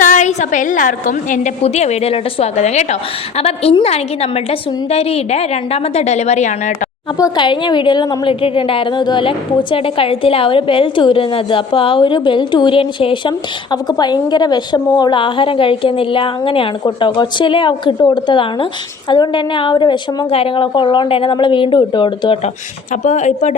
Guys, അപ്പോൾ എല്ലാവർക്കും എൻ്റെ പുതിയ വീഡിയോയിലോട്ട് സ്വാഗതം കേട്ടോ. അപ്പം ഇന്നാണെങ്കിൽ നമ്മളുടെ സുന്ദരിയുടെ രണ്ടാമത്തെ ഡെലിവറിയാണ് കേട്ടോ. അപ്പോൾ കഴിഞ്ഞ വീഡിയോയിൽ നമ്മൾ ഇട്ടിട്ടുണ്ടായിരുന്നു ഇതുപോലെ പൂച്ചയുടെ കഴുത്തിൽ ആ ഒരു ബെൽറ്റ് ഊരുന്നത്. അപ്പോൾ ആ ഒരു ബെൽറ്റ് ഊരിയതിന് ശേഷം അവൾക്ക് ഭയങ്കര വിഷമവും, അവൾ ആഹാരം കഴിക്കുന്നില്ല, അങ്ങനെയാണ് കേട്ടോ. കൊച്ചിലെ അവൾക്ക് ഇട്ട് കൊടുത്തതാണ്. അതുകൊണ്ട് തന്നെ ആ ഒരു വിഷമവും കാര്യങ്ങളൊക്കെ ഉള്ളതുകൊണ്ട് തന്നെ നമ്മൾ വീണ്ടും ഇട്ട് കൊടുത്തു കേട്ടോ. അപ്പോൾ ഇപ്പോൾ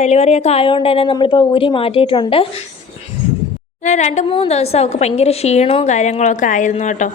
ഡെലിവറിയൊക്കെ ആയതുകൊണ്ട് തന്നെ നമ്മളിപ്പോൾ ഊരി മാറ്റിയിട്ടുണ്ട്. പിന്നെ 2-3 ദിവസം അവൾക്ക് ഭയങ്കര ക്ഷീണവും കാര്യങ്ങളൊക്കെ ആയിരുന്നു കേട്ടോ.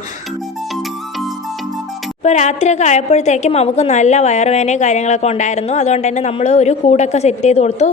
ഇപ്പോൾ രാത്രിയൊക്കെ ആയപ്പോഴത്തേക്കും അവൾക്ക് നല്ല വയറുവേദനയും കാര്യങ്ങളൊക്കെ ഉണ്ടായിരുന്നു. അതുകൊണ്ട് തന്നെ നമ്മൾ ഒരു കൂടൊക്കെ സെറ്റ് ചെയ്ത് കൊടുത്തു.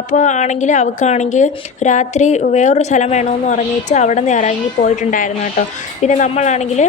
അപ്പോൾ ആണെങ്കിൽ അവൾക്കാണെങ്കിൽ രാത്രി വേറൊരു സ്ഥലം വേണമെന്ന് പറഞ്ഞിട്ട് അവിടെ നിന്ന് ഇറങ്ങി പോയിട്ടുണ്ടായിരുന്നു കേട്ടോ. പിന്നെ നമ്മളാണെങ്കിൽ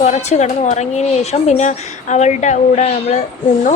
കുറച്ച് കിടന്ന് ഉറങ്ങിയതിന് ശേഷം പിന്നെ അവളുടെ കൂടെ നമ്മൾ നിന്നു.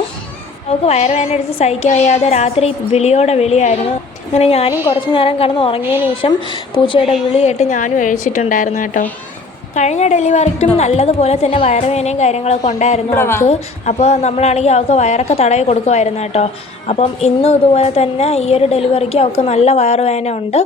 അവൾക്ക് വയറുവേദന എടുത്ത് സഹിക്കാൻ വയ്യാതെ രാത്രി വിളിയായിരുന്നു. അങ്ങനെ ഞാനും കുറച്ച് നേരം കിടന്ന് ഉറങ്ങിയതിന് ശേഷം പൂച്ചയുടെ വിളി കേട്ട് ഞാനും എഴുതിച്ചിട്ടുണ്ടായിരുന്നു കേട്ടോ. കഴിഞ്ഞ ഡെലിവറിക്കും നല്ലതുപോലെ തന്നെ വയറുവേദനയും കാര്യങ്ങളൊക്കെ ഉണ്ടായിരുന്നു അവൾക്ക്. അപ്പോൾ നമ്മളാണെങ്കിൽ അവൾക്ക് വയറൊക്കെ തടവി കൊടുക്കുമായിരുന്നു കേട്ടോ. അപ്പം ഇന്നും ഇതുപോലെ തന്നെ ഈ ഒരു ഡെലിവറിക്ക് അവൾക്ക് നല്ല വയറുവേദന ഉണ്ട്.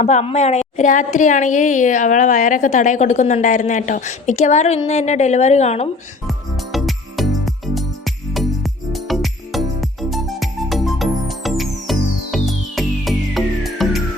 അപ്പോൾ അമ്മയാണെങ്കിൽ രാത്രിയാണെങ്കിൽ അവളെ വയറൊക്കെ തടവി കൊടുക്കുന്നുണ്ടായിരുന്നു കേട്ടോ. മിക്കവാറും ഇന്ന് തന്നെ ഡെലിവറി കാണും.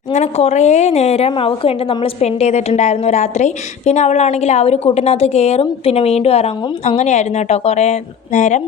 അങ്ങനെ കുറേ നേരം അവൾക്ക് വേണ്ടി നമ്മൾ സ്പെൻഡ് ചെയ്തിട്ടുണ്ടായിരുന്നു രാത്രി. പിന്നെ അവളാണെങ്കിൽ ആ ഒരു കൂട്ടിനകത്ത് കയറും, പിന്നെ വീണ്ടും ഇറങ്ങും, അങ്ങനെയായിരുന്നു കേട്ടോ കുറേ നേരം.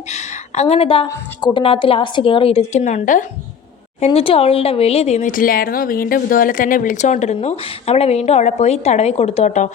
അങ്ങനെ ഇതാ കൂട്ടിനകത്ത് ലാസ്റ്റ് കയറി ഇരിക്കുന്നുണ്ട്. എന്നിട്ടും അവളുടെ വിളി തീർന്നിട്ടില്ലായിരുന്നു. വീണ്ടും ഇതുപോലെ തന്നെ വിളിച്ചുകൊണ്ടിരുന്നു. നമ്മളെ വീണ്ടും അവിടെ പോയി തടവി കൊടുത്തു കേട്ടോ.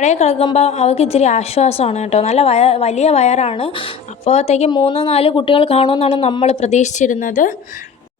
കടയിൽ കിടക്കുമ്പോൾ അവൾക്ക് ഇച്ചിരി ആശ്വാസമാണ് കേട്ടോ. നല്ല വലിയ വയറാണ്. അപ്പോഴത്തേക്ക് 3-4 കുട്ടികൾ കാണുമെന്നാണ് നമ്മൾ പ്രതീക്ഷിച്ചിരുന്നത്.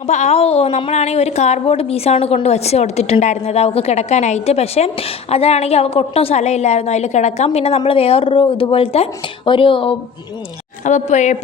അപ്പോൾ നമ്മളാണെങ്കിൽ ഒരു കാർഡ്ബോർഡ് പീസാണ് കൊണ്ട് വെച്ച് കൊടുത്തിട്ടുണ്ടായിരുന്നത് അവൾക്ക് കിടക്കാനായിട്ട്. പക്ഷേ അതാണെങ്കിൽ അവൾക്ക് ഒട്ടും സ്ഥലമില്ലായിരുന്നു അതിൽ കിടക്കാം. പിന്നെ നമ്മൾ വേറൊരു ഇതുപോലത്തെ ഒരു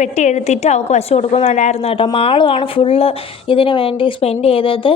പെട്ടി എടുത്തിട്ട് അവൾക്ക് വെച്ച് കൊടുക്കുന്നുണ്ടായിരുന്നു കേട്ടോ. മാളുമാണ് ഫുള്ള് ഇതിന് വേണ്ടി സ്പെൻഡ് ചെയ്തത്.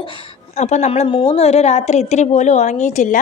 അപ്പോൾ നമ്മൾ 3 പേര് രാത്രി ഇത്തിരി പോലും ഉറങ്ങിയിട്ടില്ല.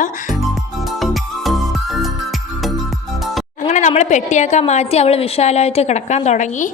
അങ്ങനെ നമ്മൾ പെട്ടിയൊക്കെ മാറ്റി അവൾ വിശാലമായിട്ട് കിടക്കാൻ തുടങ്ങി.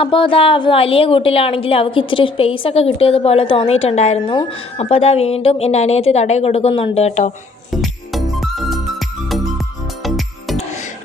അപ്പോൾ അതാ വലിയ കൂട്ടിലാണെങ്കിൽ അവൾക്ക് ഇച്ചിരി സ്പേസൊക്കെ കിട്ടിയതുപോലെ തോന്നിയിട്ടുണ്ടായിരുന്നു. അപ്പോൾ അതാ വീണ്ടും എൻ്റെ അനിയത്തി തടവി കൊടുക്കുന്നുണ്ട് കേട്ടോ.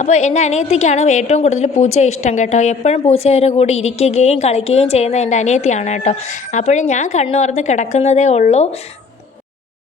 അപ്പോൾ എൻ്റെ അനിയത്തിക്കാണ് ഏറ്റവും കൂടുതൽ പൂച്ചയെ ഇഷ്ടം കേട്ടോ. എപ്പോഴും പൂച്ചയുടെ കൂടെ ഇരിക്കുകയും കളിക്കുകയും ചെയ്യുന്ന എൻ്റെ അനിയത്തിയാണ് കേട്ടോ. അപ്പോഴും ഞാൻ കണ്ണുറന്ന് കിടക്കുന്നതേ ഉള്ളൂ.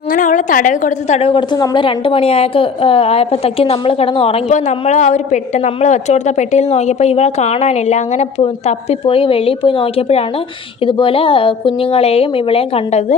അങ്ങനെ അവളെ തടവി കൊടുത്ത് നമ്മൾ 2 മണിയായപ്പോഴത്തേക്ക് നമ്മൾ കിടന്ന് ഉറങ്ങി. അപ്പോൾ നമ്മൾ ആ ഒരു നമ്മൾ വെച്ചു കൊടുത്ത പെട്ടിയിൽ നോക്കിയപ്പോൾ ഇവളെ കാണാനില്ല. അങ്ങനെ തപ്പിപ്പോയി വെളിയിൽ പോയി നോക്കിയപ്പോഴാണ് ഇതുപോലെ കുഞ്ഞുങ്ങളെയും ഇവളെയും കണ്ടത്.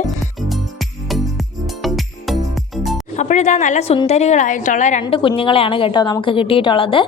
അപ്പോഴിതാ നല്ല സുന്ദരികളായിട്ടുള്ള 2 കുഞ്ഞുങ്ങളെയാണ് കേട്ടോ നമുക്ക് കിട്ടിയിട്ടുള്ളത്.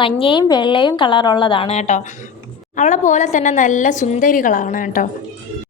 മഞ്ഞയും വെള്ളയും കളറുള്ളതാണ് കേട്ടോ. അവളെ പോലെ തന്നെ നല്ല സുന്ദരികളാണ് കേട്ടോ.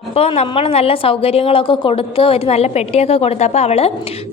അപ്പോൾ നമ്മൾ നല്ല സൗകര്യങ്ങളൊക്കെ കൊടുത്ത് ഒരു നല്ല പെട്ടിയൊക്കെ കൊടുത്തപ്പോൾ അവൾ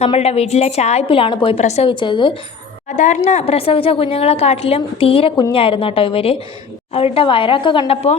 നമ്മളുടെ വീട്ടിലെ ചായ്പിലാണ് പോയി പ്രസവിച്ചത്. സാധാരണ പ്രസവിച്ച കുഞ്ഞുങ്ങളെക്കാട്ടിലും തീരെ കുഞ്ഞായിരുന്നു കേട്ടോ ഇവർ. അവളുടെ വയറൊക്കെ കണ്ടപ്പോൾ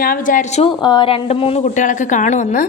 ഞാൻ വിചാരിച്ചു 2-3 കുട്ടികളൊക്കെ കാണുമെന്ന്.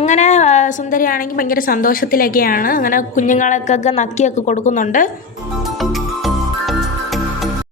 അങ്ങനെ സുന്ദരിയാണെങ്കിൽ ഭയങ്കര സന്തോഷത്തിലൊക്കെയാണ്. അങ്ങനെ കുഞ്ഞുങ്ങളൊക്കെ നക്കിയൊക്കെ കൊടുക്കുന്നുണ്ട്.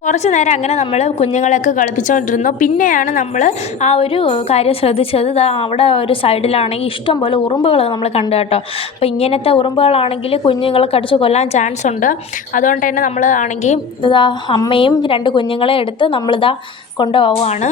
കുറച്ച് നേരം അങ്ങനെ നമ്മൾ കുഞ്ഞുങ്ങളെയൊക്കെ കളിപ്പിച്ചുകൊണ്ടിരുന്നു. പിന്നെയാണ് നമ്മൾ ആ ഒരു കാര്യം ശ്രദ്ധിച്ചത്. അവിടെ ഒരു സൈഡിലാണെങ്കിൽ ഇഷ്ടം പോലെ ഉറുമ്പുകൾ നമ്മൾ കണ്ടു കേട്ടോ. അപ്പോൾ ഇങ്ങനത്തെ ഉറുമ്പുകളാണെങ്കിൽ കുഞ്ഞുങ്ങളെ കടിച്ച് കൊല്ലാൻ ചാൻസ് ഉണ്ട്. അതുകൊണ്ട് തന്നെ നമ്മൾ ആണെങ്കിൽ ഇതാ അമ്മയും 2 കുഞ്ഞുങ്ങളെ എടുത്ത് നമ്മളിതാ കൊണ്ടുപോവുകയാണ്.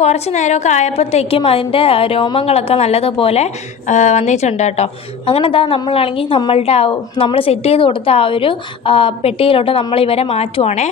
കുറച്ച് നേരമൊക്കെ ആയപ്പോഴത്തേക്കും അതിൻ്റെ രോമങ്ങളൊക്കെ നല്ലതുപോലെ വന്നിട്ടുണ്ട് കേട്ടോ. അങ്ങനെ ഇതാ നമ്മളാണെങ്കിൽ നമ്മൾ സെറ്റ് ചെയ്ത് കൊടുത്ത ആ ഒരു പെട്ടിയിലോട്ട് നമ്മൾ ഇവരെ മാറ്റുവാണേ.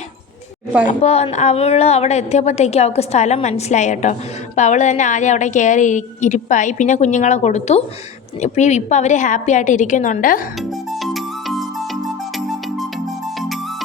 അപ്പോൾ അവൾ അവിടെ എത്തിയപ്പോഴത്തേക്കും അവൾക്ക് സ്ഥലം മനസ്സിലായി കേട്ടോ. അപ്പോൾ അവൾ തന്നെ ആദ്യം അവിടെ കയറി ഇരിപ്പായി. പിന്നെ കുഞ്ഞുങ്ങളെ കൊടുത്തു. ഇപ്പോൾ അവർ ഹാപ്പി ആയിട്ട് ഇരിക്കുന്നുണ്ട്.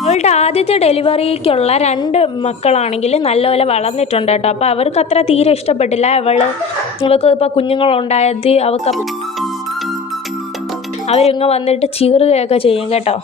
അവളുടെ ആദ്യത്തെ ഡെലിവറിക്കുള്ള 2 മക്കളാണെങ്കിൽ നല്ലപോലെ വളർന്നിട്ടുണ്ട് കേട്ടോ. അപ്പോൾ അവർക്ക് അത്ര തീരെ ഇഷ്ടപ്പെട്ടില്ല. അവൾക്ക് ഇപ്പോൾ കുഞ്ഞുങ്ങളുണ്ടായത് അവരിങ്ങ് വന്നിട്ട് ചീറുകയൊക്കെ ചെയ്യും കേട്ടോ.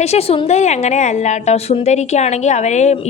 പക്ഷേ സുന്ദരി അങ്ങനെയല്ല കേട്ടോ. സുന്ദരിക്കാണെങ്കിൽ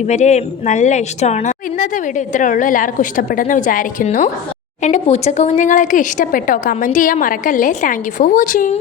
ഇവരെ നല്ല ഇഷ്ടമാണ്. ഇന്നത്തെ വീഡിയോ ഇത്രേ ഉള്ളൂ. എല്ലാവർക്കും ഇഷ്ടപ്പെട്ടെന്ന് വിചാരിക്കുന്നു. എൻ്റെ പൂച്ചക്കുഞ്ഞുങ്ങളെയൊക്കെ ഇഷ്ടപ്പെട്ടോ? കമൻറ്റ് ചെയ്യാൻ മറക്കല്ലേ. Thank you for watching.